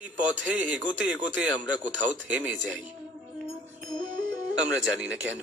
এই পথে এগোতে এগোতে আমরা কোথাও থেমে যাই। আমরা জানি না কেন।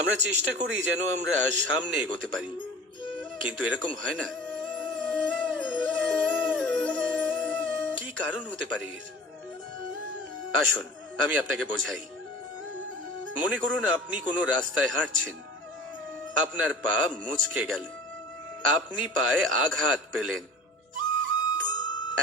আমরা চেষ্টা করি যেন আমরা সামনে এগোতে পারি, কিন্তু এরকম হয় না। কি কারণ হতে পারে এর? আসুন আমি আপনাকে বোঝাই। মনে করুন আপনি কোনো রাস্তায় হাঁটছেন, আপনার পা মুচকে গেল, আপনি পায়ে আঘাত পেলেন।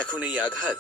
এখন এই আঘাত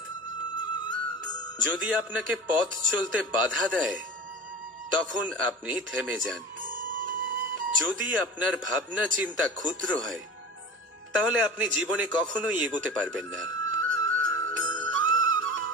যদি আপনাকে পথ চলতে বাধা দেয়, তখন আপনি থেমে যান। যদি আপনার ভাবনা চিন্তা ক্ষুদ্র হয়, তাহলে আপনি জীবনে কখনোই এগোতে পারবেন না।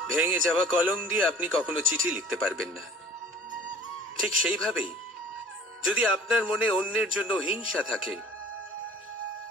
ভেঙে যাওয়া কলম দিয়ে আপনি কখনো চিঠি লিখতে পারবেন না। ঠিক সেইভাবেই যদি আপনার মনে অন্যের জন্য হিংসা থাকে,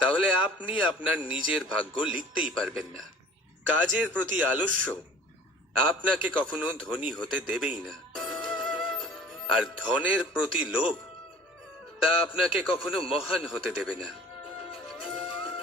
তাহলে আপনি আপনার নিজের ভাগ্য লিখতেই পারবেন না। কাজের প্রতি আলস্য আপনাকে কখনো ধনী হতে দেবেই না, আর ধনের প্রতি লোভ তা আপনাকে কখনো মহান হতে দেবে না।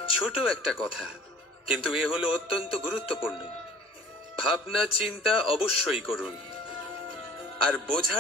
ছোট একটা কথা, কিন্তু এ হলো অত্যন্ত গুরুত্বপূর্ণ। ভাবনা চিন্তা অবশ্যই করুন, আর বোঝার